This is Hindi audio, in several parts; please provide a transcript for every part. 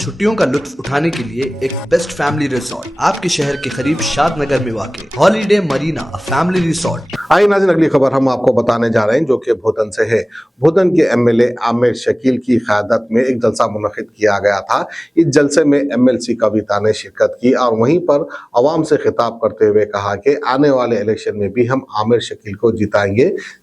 छुट्टियों का लुत्फ उठाने के लिए एक बेस्ट फैमिली रिसोर्ट आपके शहर के करीब शादनगर में वाक़ हॉलीडे मरीना फैमिली रिसोर्ट। आइए नाज़रीन, अगली खबर हम आपको बताने जा रहे हैं जो कि भोदन से है। भोदन के एमएलए आमिर शकील की क़यादत में एक जलसा मुनक़िद किया गया था। इस जलसे में एमएलसी कविता ने शिरकत की और वहीं पर आवाम से खिताब करते हुए कहा कि आने वाले इलेक्शन में भी हम आमिर शकील को जिताएंगे,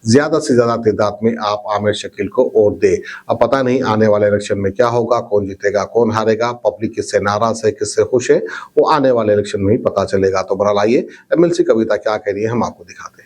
ज्यादा से ज्यादा तादाद में आप आमिर शकील को वोट दे। अब पता नहीं आने वाले इलेक्शन में क्या होगा, कौन जीतेगा कौन हारेगा, पब्लिक किससे नाराज है किससे खुश है, वो आने वाले इलेक्शन में ही पता चलेगा। तो बहरहाल आइए एमएलसी कविता क्या कह रही है हम आपको दिखाते हैं।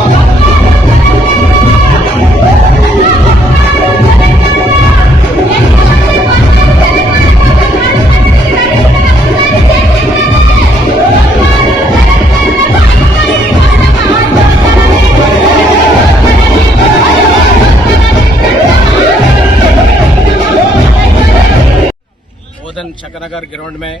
शकरनगर ग्राउंड में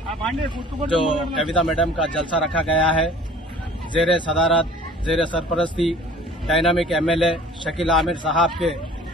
जो कविता मैडम का जलसा रखा गया है, ज़ेरे सदारत ज़ेरे सरपरस्ती डायनामिक एमएलए शकील आमिर साहब के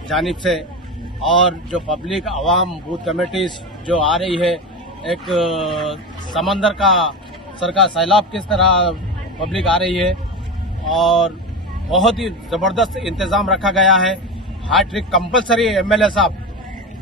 जानिब से, और जो पब्लिक आवाम बूथ कमेटीज जो आ रही है, एक समंदर का सर का सैलाब किस तरह पब्लिक आ रही है और बहुत ही ज़बरदस्त इंतज़ाम रखा गया है। हार्ट ट्रिक कंपलसरी एमएलए साहब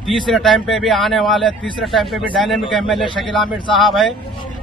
तीसरे टाइम पे भी आने वाले, तीसरे टाइम पे भी डायनेमिक एमएलए शकील आमिर साहब है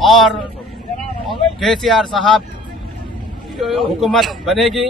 और केसीआर साहब हुकूमत बनेगी।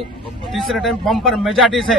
तीसरे टाइम बम्पर मेजॉरिटी से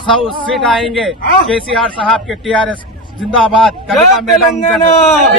100 सीट आएंगे। केसीआर साहब के टीआरएस जिंदाबाद, कविता मैडम जिंदाबाद।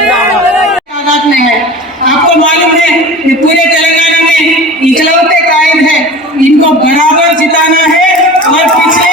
तादाद में है, आपको मालूम है ये पूरे तेलंगाना में इकलौते कायद है, इनको बराबर जिताना है और पिछली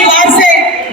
बार से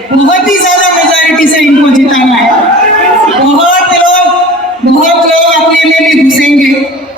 बहुत ही ज्यादा मेजॉरिटी से इनको जिताना है। बहुत लोग अपने में भी घुसेंगे,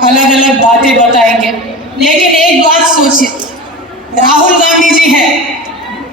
अलग अलग बातें बताएंगे, लेकिन एक बात सोचिए, राहुल गांधी जी है,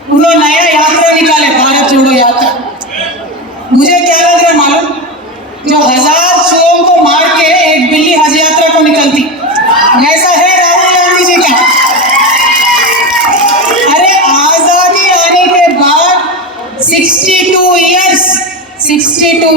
उन्होंने नया यात्रा निकाले, भारत जोड़ो यात्रा। मुझे क्या लग रहा है मालूम, जो 1000 चूहों को मार के एक बिल्ली हज यात्रा को निकलती, ऐसा है राहुल गांधी जी का। अरे आजादी आने के बाद 62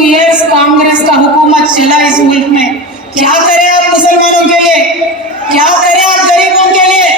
इयर्स कांग्रेस का हुकूमत चला इस मुल्क में। क्या करें आप मुसलमानों के लिए, क्या करें आप गरीबों के लिए?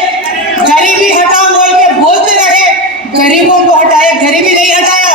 गरीबी हटाओ बोल के बोलते रहे, गरीबों को हटाए, गरीबी नहीं हटाया।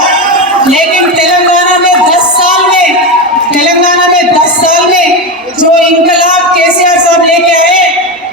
लेकिन तेलंगाना में 10 साल में जो इनकलाब केसीआर साहब लेके आए,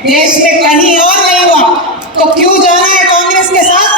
देश में कहीं और नहीं हुआ। तो क्यों जाना है कांग्रेस के साथ,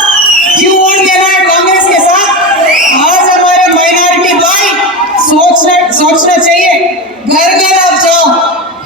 क्यों वोट देना है कांग्रेस के साथ? आज हमारे माइनॉरिटी भाई सोचना चाहिए। घर घर आप जाओ,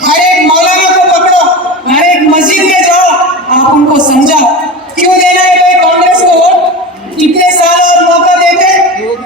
हर एक मौलाना को पकड़ो, हर एक मस्जिद में जाओ, आप उनको समझाओ क्यों देना है भाई कांग्रेस को वोट। कितने साल और मौका देते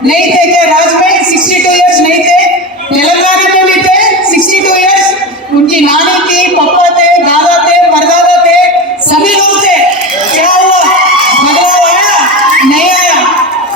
नहीं थे क्या? राज में 62 इयर्स नहीं थे, तेलंगाना में भी थे 62 इयर्स। उनकी नानी थी, पापा थे, दादा थे, परदादा थे, सभी लोग थे। क्या हुआ? बदलाव आया? नहीं आया।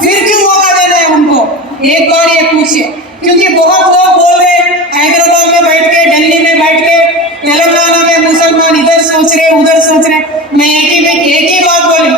फिर क्यों मौका देना है उनको? एक बार ये पूछिए, क्योंकि बहुत लोग बोल रहे हैं हैदराबाद में बैठ के, दिल्ली में बैठ के, तेलंगाना में मुसलमान इधर सोच रहे उधर सोच रहे। मैं एक ही बात बोली,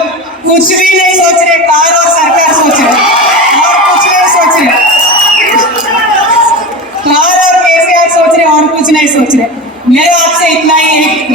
कुछ भी नहीं सोच रहे, कार और सरकार सोच रहे और कुछ नहीं सोच रहे। कार और केसीआर सोच रहे और कुछ नहीं सोच रहे। मेरे आपसे इतना ही एक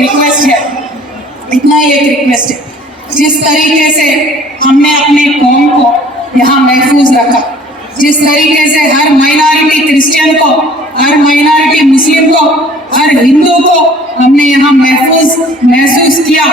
रिक्वेस्ट है, जिस तरीके से हमने अपने कौम को यहाँ महफूज रखा, जिस तरीके से हर माइनॉरिटी क्रिश्चियन को, हर माइनॉरिटी मुस्लिम को, हर हिंदू को हमने यहाँ महसूस किया,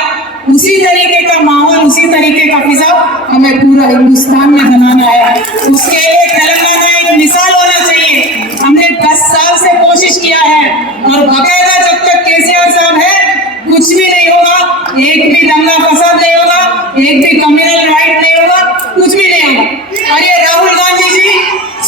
उसी तरीके का माहौल, उसी तरीके का फिजा हमें पूरा हिंदुस्तान में बनाना है। उसके लिए तेलंगाना एक मिसाल होना चाहिए। हमने 10 साल से कोशिश किया है और बाकायदा जब तक केसीआर साहब है कुछ भी नहीं होगा, एक भी दंगा फसाद नहीं होगा, एक भी कम्युनल राइट नहीं होगा, कुछ भी नहीं होगा। और ये राहुल गांधी जी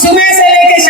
सुबह से लेकर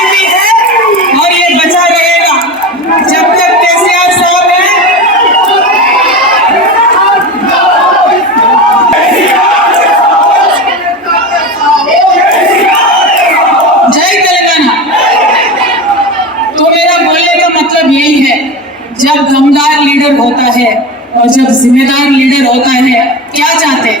जब दमदार लीडर होता है और जब जिम्मेदार लीडर होता है, क्या चाहते हैं,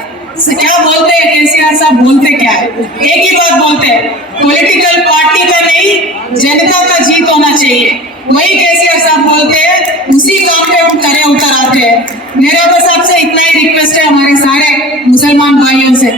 क्या बोलते हैं केसीआर साहब, बोलते क्या है, एक ही बात बोलते हैं, पॉलिटिकल पार्टी का नहीं जनता का जीत होना चाहिए। वही केसीआर साहब बोलते हैं, उसी काम पे हम खरे उतर आते हैं। मेरा बस आपसे इतना ही रिक्वेस्ट है हमारे सारे मुसलमान भाइयों से,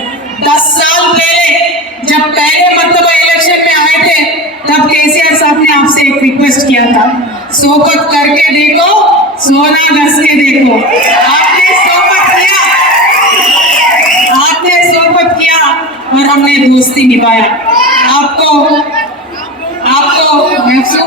10 साल पहले जब पहले मर्तबा इलेक्शन में आए थे तब केसीआर साहब ने आपसे एक रिक्वेस्ट किया था, सोबत करके देखो, सोना घस के देखो। आपने सोबत किया, आपने सोबत किया और हमने दोस्ती निभाया। आपको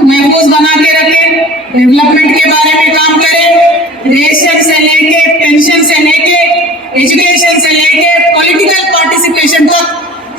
महफूज बना के रखें, डेवलपमेंट के बारे में काम करें, रेशन से लेके पेंशन से लेके एजुकेशन से लेके पॉलिटिकल पार्टिसिपेशन तक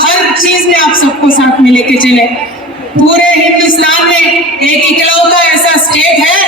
हर चीज में आप सबको साथ में लेके चले। पूरे हिंदुस्तान में एक इकलौता ऐसा स्टेट है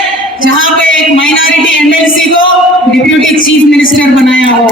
जहां पे एक माइनॉरिटी एमएलसी को डिप्यूटी चीफ मिनिस्टर बनाया हो,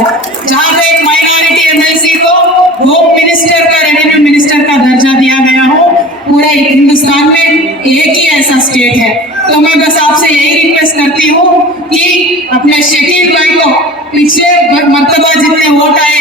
जहां पे एक माइनॉरिटी एमएलसी को होम मिनिस्टर का, रेवेन्यू मिनिस्टर का दर्जा दिया गया हो। पूरे हिंदुस्तान में एक ही ऐसा स्टेट है। तो मैं बस आपसे यही रिक्वेस्ट करती हूँ कि अपने शकील भाई को पिछले मर्तबा जितने वोट आए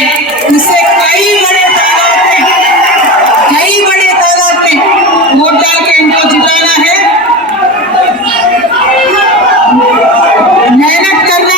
उससे कई बड़े तादाद में वोट डाल के इनको जिताना है, मेहनत करना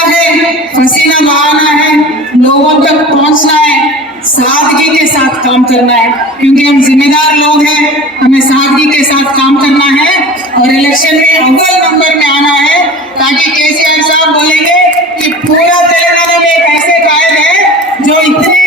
है, पसीना बहाना है, लोगों तक पहुंचना है, सादगी के साथ काम करना है, क्योंकि हम जिम्मेदार लोग हैं, हमें सादगी के साथ काम करना है और इलेक्शन में अव्वल नंबर में आना है, ताकि केसीआर साहब बोलेंगे कि पूरा तेलंगाना में एक ऐसे कायद है जो इतने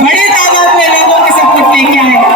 बड़े तादाद में लोगों के सपोर्ट लेके आएगा।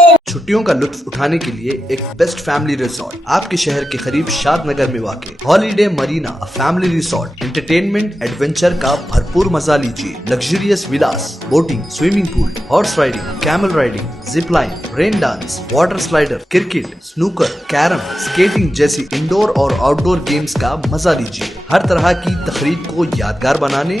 छुट्टियों का लुत्फ उठाने के लिए एक बेस्ट फैमिली रिसोर्ट आपके शहर के करीब शादनगर में वाक़ holiday marina, family resort. Entertainment adventure का भरपूर मजा लीजिए। Luxurious villas, boating, swimming pool, horse riding, camel riding, zip line, rain dance, water slider, cricket, snooker, carrom, skating जैसी इंडोर और आउटडोर गेम्स का मजा लीजिए। हर तरह की तकरीब को यादगार बनाने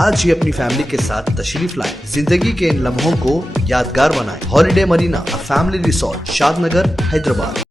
आज ही अपनी फैमिली के साथ तशरीफ लाएं। जिंदगी के इन लम्हों को यादगार बनाएं। Holiday marina, family resort, Shadnagar, Hyderabad.